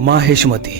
माहिष्मती,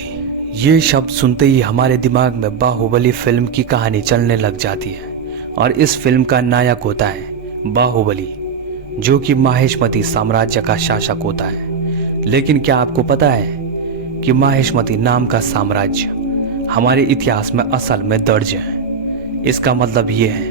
ये शब्द सुनते ही हमारे दिमाग में बाहुबली फिल्म की कहानी चलने लग जाती है और इस फिल्म का नायक होता है बाहुबली, जो कि माहिष्मती साम्राज्य का शासक होता है। लेकिन क्या आपको पता है कि माहिष्मती नाम का साम्राज्य हमारे इतिहास में असल में दर्ज है। इसका मतलब ये है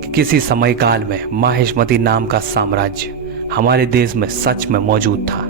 कि किसी समय काल में माहिष्मती नाम का साम्राज्य हमारे देश में सच में मौजूद था,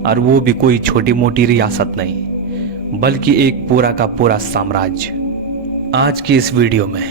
और वो भी कोई छोटी मोटी रियासत नहीं, बल्कि एक पूरा का पूरा साम्राज्य। आज की इस वीडियो में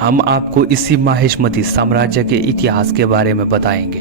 हम आपको इसी माहिष्मती साम्राज्य के इतिहास के बारे में बताएंगे।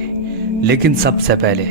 लेकिन सबसे पहले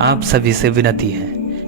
आप सभी से विनती है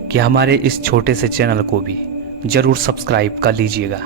कि हमारे इस छोटे से चैनल को भी जरूर सब्सक्राइब कर लीजिएगा,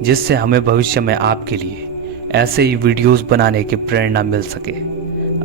जिससे हमें भविष्य में आपके लिए ऐसे ही वीडियोस बनाने की प्रेरणा मिल सके।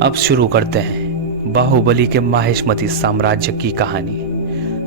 अब शुरू करते हैं बाहुबली के माहिष्मती साम्राज्य की कहानी।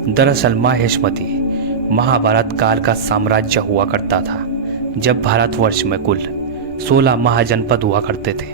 दरअसल माहिष्मती महाभारत काल का साम्राज्य हुआ करता था, जब भारतवर्ष में कुल 16 महाजनपद हुआ करते थे,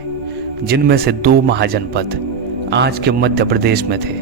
जिनमें से 2 महाजनपद आज के मध्य प्रदेश में थे।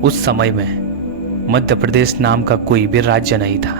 उस समय में मध्य प्रदेश नाम का कोई भी राज्य नहीं था।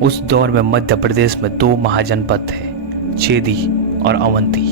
उस दौर में मध्य प्रदेश में 2 महाजनपद थे, चेदी और अवंती,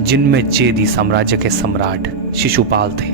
जिनमें चेदी साम्राज्य के सम्राट शिशुपाल थे।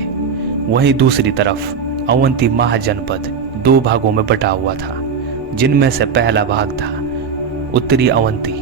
वहीं दूसरी तरफ अवंती महाजनपद 2 भागों में बटा हुआ था, जिनमें से पहला भाग था उत्तरी अवंती,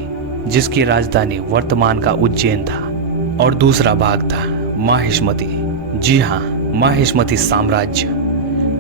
जिसकी राजधानी वर्तमान का उज्जैन था, और दूसरा भाग था माहिष्मती। जी हाँ, माहिष्मती साम्राज्य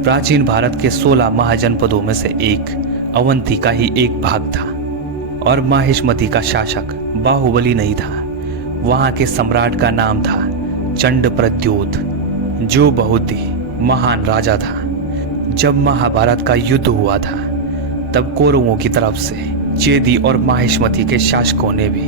प्राचीन भारत के 16 महाजनपदों में से एक अवंती का ही एक भाग था। और माहिष्मती का शासक बाहुबली नहीं था, वहां के सम्राट का नाम था चंडप्रद्योत, जो बहुत ही महान राजा था। जब महाभारत का युद्ध हुआ था, तब कौरवों की तरफ से चेदी और माहिष्मती के शासकों ने भी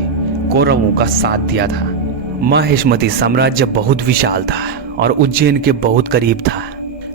कौरवों का साथ दिया था। माहिष्मती साम्राज्य बहुत विशाल था और उज्जैन के बहुत करीब था।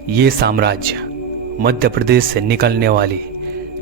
ये साम्राज्य मध्य प्रदेश से निकलने वाली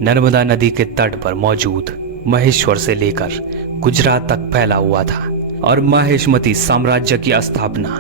नर्मदा नदी के तट पर मौजूद महेश्वर से लेकर गुजरात तक फैला हुआ था। और माहिष्मती साम्राज्य की स्थापना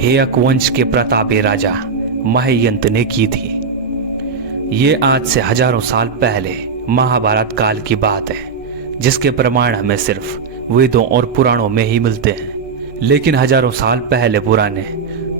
हेयक वंश के प्रतापी राजा महीयंत ने की थी। ये आज से हजारों साल पहले महाभारत काल की बात है, जिसके प्रमाण हमें सिर्फ वेदों और पुराणों में ही मिलते हैं। लेकिन हजारों साल पहले पुराने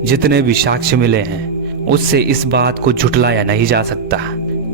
जितने भी साक्ष्य मिले हैं, उससे इस बात को झुठलाया नहीं जा सकता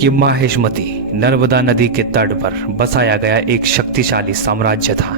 कि माहिष्मती नर्मदा नदी के तट पर बसाया गया एक शक्तिशाली साम्राज्य था,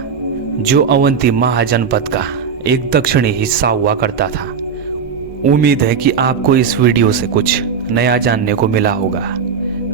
जो अवंती महाजनपद का एक दक्षिणी हिस्सा हुआ करता था। उम्मीद है कि आपको इस वीडियो से कुछ नया जानने को मिला होगा।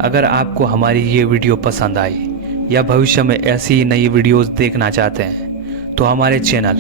अगर आपको हमारी ये वीडियो पसंद आई या भविष्य में ऐसी ही नई वीडियोस देखना चाहते हैं, तो हमारे चैनल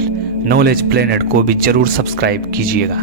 नॉलेज प्लेनेट को भी जरूर सब्सक्राइब कीजिएगा।